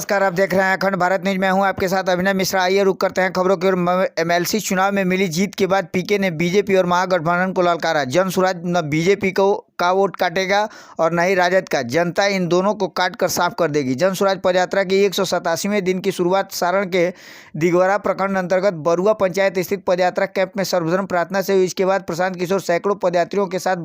नमस्कार, आप देख रहे हैं अखंड भारत न्यूज। मैं हूं आपके साथ अभिनव मिश्रा। आइए रुक करते हैं खबरों की ओर। एमएलसी चुनाव में मिली जीत के बाद पीके ने बीजेपी और महागठबंधन को ललकारा। जनसुराज न बीजेपी को का वोट काटेगा और न ही राजद का। जनता इन दोनों को काट कर साफ कर देगी। जनसुराज पदयात्रा की 187वें दिन की शुरुआत सारण के दिघवरा प्रखंड अंतर्गत बरुआ पंचायत स्थित पदयात्रा कैंप में सर्वधर्म प्रार्थना से हुई। इसके बाद प्रशांत किशोर सैकड़ों पदयात्रियों के साथ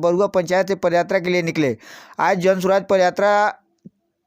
बरुआ पंचायत से पदयात्रा के लिए निकले। आज जनसुराज पदयात्रा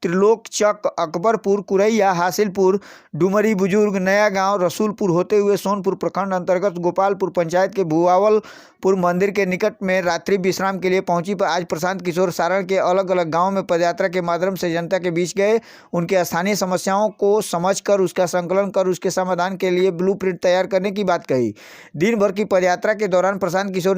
त्रिलोक चक, अकबरपुर, कुरैया, हासिलपुर, डुमरी बुजुर्ग, नया गांव, रसूलपुर होते हुए सोनपुर प्रखंड अंतर्गत गोपालपुर पंचायत के भुआवलपुर मंदिर के निकट में रात्रि विश्राम के लिए पहुंची। आज प्रशांत किशोर सारण के अलग अलग गांवों में पदयात्रा के माध्यम से जनता के बीच गए। उनके स्थानीय समस्याओं को समझकर उसका संकलन कर उसके समाधान के लिए ब्लूप्रिंट तैयार करने की बात कही। दिन भर की पदयात्रा के दौरान प्रशांत किशोर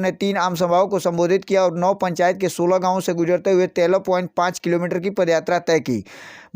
ने 3 आम सभाओं को संबोधित किया और 9 पंचायत के 16 गाँवों से गुजरते हुए 13.5 किलोमीटर की पदयात्रा तय की।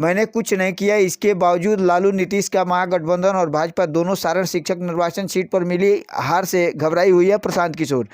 मैंने कुछ नहीं किया, इसके बावजूद लालू नीतीश का महागठबंधन और भाजपा दोनों सारण शिक्षक निर्वाचन सीट पर मिली हार से घबराई हुई है। प्रशांत किशोर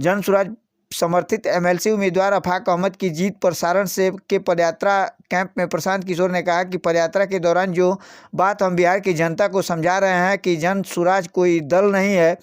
जनसुराज समर्थित एमएलसी उम्मीदवार अफाक अहमद की जीत पर सारण से के पदयात्रा कैंप में प्रशांत किशोर ने कहा कि पदयात्रा के दौरान जो बात हम बिहार की जनता को समझा रहे हैं कि जनसुराज कोई दल नहीं है,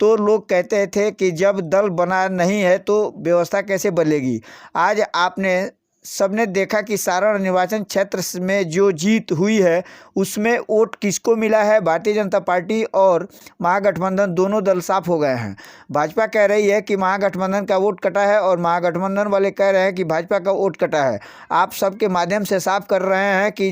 तो लोग कहते थे कि जब दल बना नहीं है तो व्यवस्था कैसे बदलेगी। आज आपने सबने देखा कि सारण निर्वाचन क्षेत्र में जो जीत हुई है उसमें वोट किसको मिला है। भारतीय जनता पार्टी और महागठबंधन दोनों दल साफ हो गए हैं। भाजपा कह रही है कि महागठबंधन का वोट कटा है और महागठबंधन वाले कह रहे हैं कि भाजपा का वोट कटा है। आप सबके माध्यम से साफ कर रहे हैं कि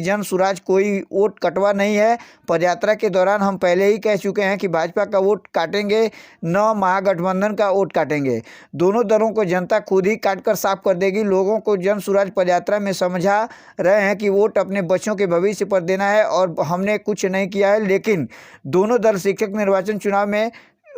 जनसुराज कोई वोट कटवा नहीं है। पदयात्रा के दौरान हम पहले ही कह चुके हैं कि भाजपा का वोट काटेंगे, न महागठबंधन का वोट काटेंगे। दोनों दलों को जनता खुद ही काट कर साफ कर देगी। लोगों को जनसुराज पदयात्रा में समझा रहे हैं कि वोट अपने बच्चों के भविष्य पर देना है और हमने कुछ नहीं किया है, लेकिन दोनों दल शिक्षक निर्वाचन चुनाव में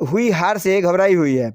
हुई हार से घबराई हुई है।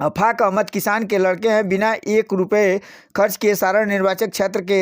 अफाक अहमद किसान के लड़के हैं। बिना 1 रुपये खर्च किए सारण निर्वाचन क्षेत्र के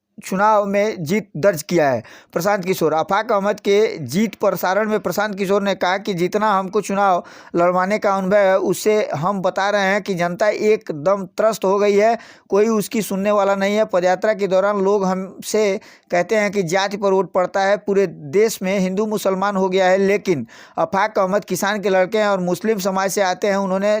चुनाव में जीत दर्ज किया है। प्रशांत किशोर अफाक अहमद के जीत पर सारण में प्रशांत किशोर ने कहा कि जितना हमको चुनाव लड़वाने का अनुभव है उससे हम बता रहे हैं कि जनता एकदम त्रस्त हो गई है, कोई उसकी सुनने वाला नहीं है। पदयात्रा के दौरान लोग हमसे कहते हैं कि जाति पर वोट पड़ता है, पूरे देश में हिंदू मुसलमान हो गया है, लेकिन अफाक अहमद किसान के लड़के हैं और मुस्लिम समाज से आते हैं। उन्होंने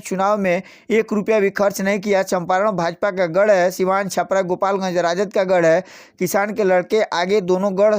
चुनाव में 1 रुपया भी खर्च नहीं किया। चंपारण भाजपा का गढ़ है, सिवान, छपरा, गोपालगंज राजद का गढ़ है। किसान के लड़के आगे दोनों गढ़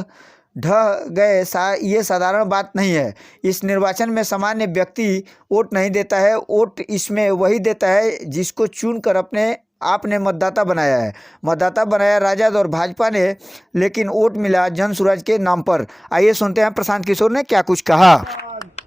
ढह गए, ये साधारण बात नहीं है। इस निर्वाचन में सामान्य व्यक्ति वोट नहीं देता है, वोट इसमें वही देता है जिसको चुनकर अपने आपने मतदाता बनाया है। मतदाता बनाया राजद और भाजपा ने, लेकिन वोट मिला जनसुराज के नाम पर। आइए सुनते हैं प्रशांत किशोर ने क्या कुछ कहा।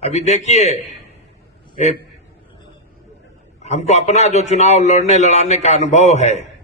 अभी देखिए, हमको अपना जो चुनाव लड़ाने का अनुभव है,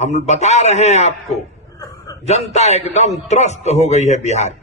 हम बता रहे हैं आपको, जनता एकदम त्रस्त हो गई है। बिहार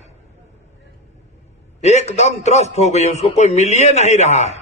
एकदम त्रस्त हो गई है, उसको कोई मिलिए नहीं रहा है।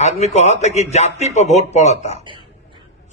आदमी कहता कि जाति पर वोट पड़ता,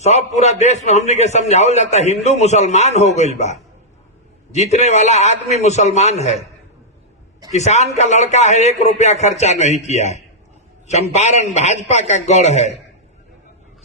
सब पूरा देश में हमने के समझावल जाता हिंदू मुसलमान हो गई बा। जीतने वाला आदमी मुसलमान है। किसान का लड़का है, 1 रुपया खर्चा नहीं किया है। चंपारण भाजपा का गढ़ है,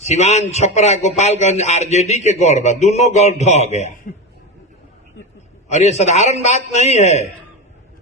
सिवान, छपरा, गोपालगंज आरजेडी के गढ़ बा, दोनों गढ़ ढह गया। और ये साधारण बात नहीं है,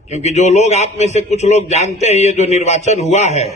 क्योंकि जो लोग आप में से कुछ लोग जानते हैं, ये जो निर्वाचन हुआ है,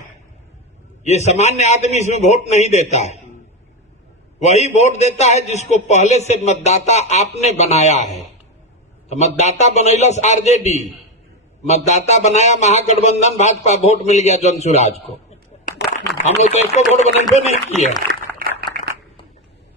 ये सामान्य आदमी इसमें वोट नहीं देता है। वही वोट देता है जिसको पहले से मतदाता आपने बनाया है। तो मतदाता बनैलस आरजेडी, मतदाता बनाया महागठबंधन भाजपा, वोट मिल गया जनसुराज को। हम लोग तो इसको वोट बनैबे नहीं किए।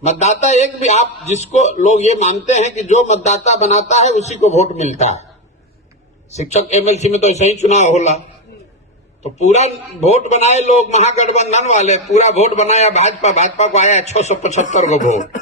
मतदाता एक भी, आप जिसको लोग ये मानते हैं कि जो मतदाता बनाता है उसी को वोट मिलता है। शिक्षक एमएलसी में तो ऐसा ही चुनाव होला। तो पूरा वोट बनाए लोग महागठबंधन वाले, पूरा वोट बनाया भाजपा, भाजपा को आया 675 गो वोट।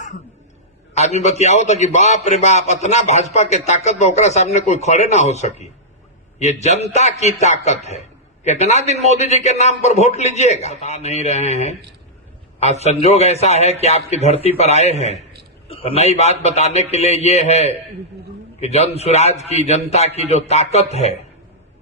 आदमी बतियाओ तो कि बाप रे बाप, इतना भाजपा के ताकत में ओकरा सामने कोई खड़े ना हो सकी। ये जनता की ताकत है। कितना दिन मोदी जी के नाम पर वोट लीजिएगा, बता नहीं रहे हैं। आज संजोग ऐसा है कि आपकी धरती पर आए हैं, तो नई बात बताने के लिए ये है कि जनसुराज की, जनता की जो ताकत है,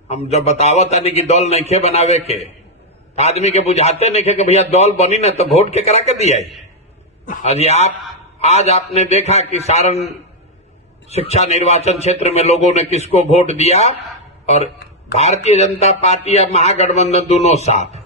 हम जब बतावत आनी कि दल नहीं बनावे के, आदमी के बुझाते नहीं कि भैया दल बनी ना तो वोट के करा के दिया। आज आपने देखा कि सारण शिक्षा निर्वाचन क्षेत्र में लोगों ने किसको वोट दिया, और भारतीय जनता पार्टी या महागठबंधन दोनों साथ।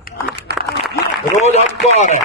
रोज हम कह रहे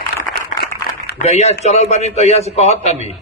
गैया चलल बनी तो यह से कहता नहीं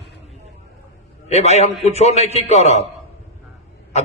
ए भाई हम कुछो नहीं की करब,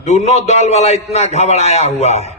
दोनों दल वाला इतना घबराया हुआ है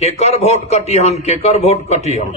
केकर वोट कटिहन केकर वोट कटिहन।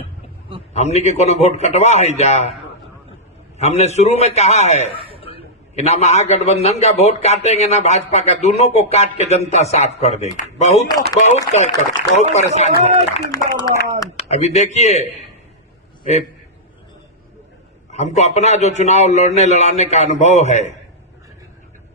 हमने के कोनो वोट कटवा है जा। हमने शुरू में कहा है कि ना महागठबंधन का वोट काटेंगे ना भाजपा का, दोनों को काट के जनता साफ कर देगी। बहुत परेशान हो गए। अभी देखिए हमको अपना जो चुनाव लड़ने लड़ाने का अनुभव है,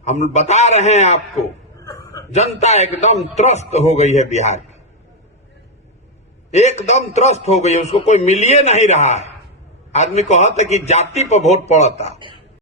हम बता रहे हैं आपको, जनता एकदम त्रस्त हो गई है बिहार में, एकदम त्रस्त हो गई है। उसको कोई मिलिए नहीं रहा है। आदमी कहता है कि जाति पर वोट पड़ता।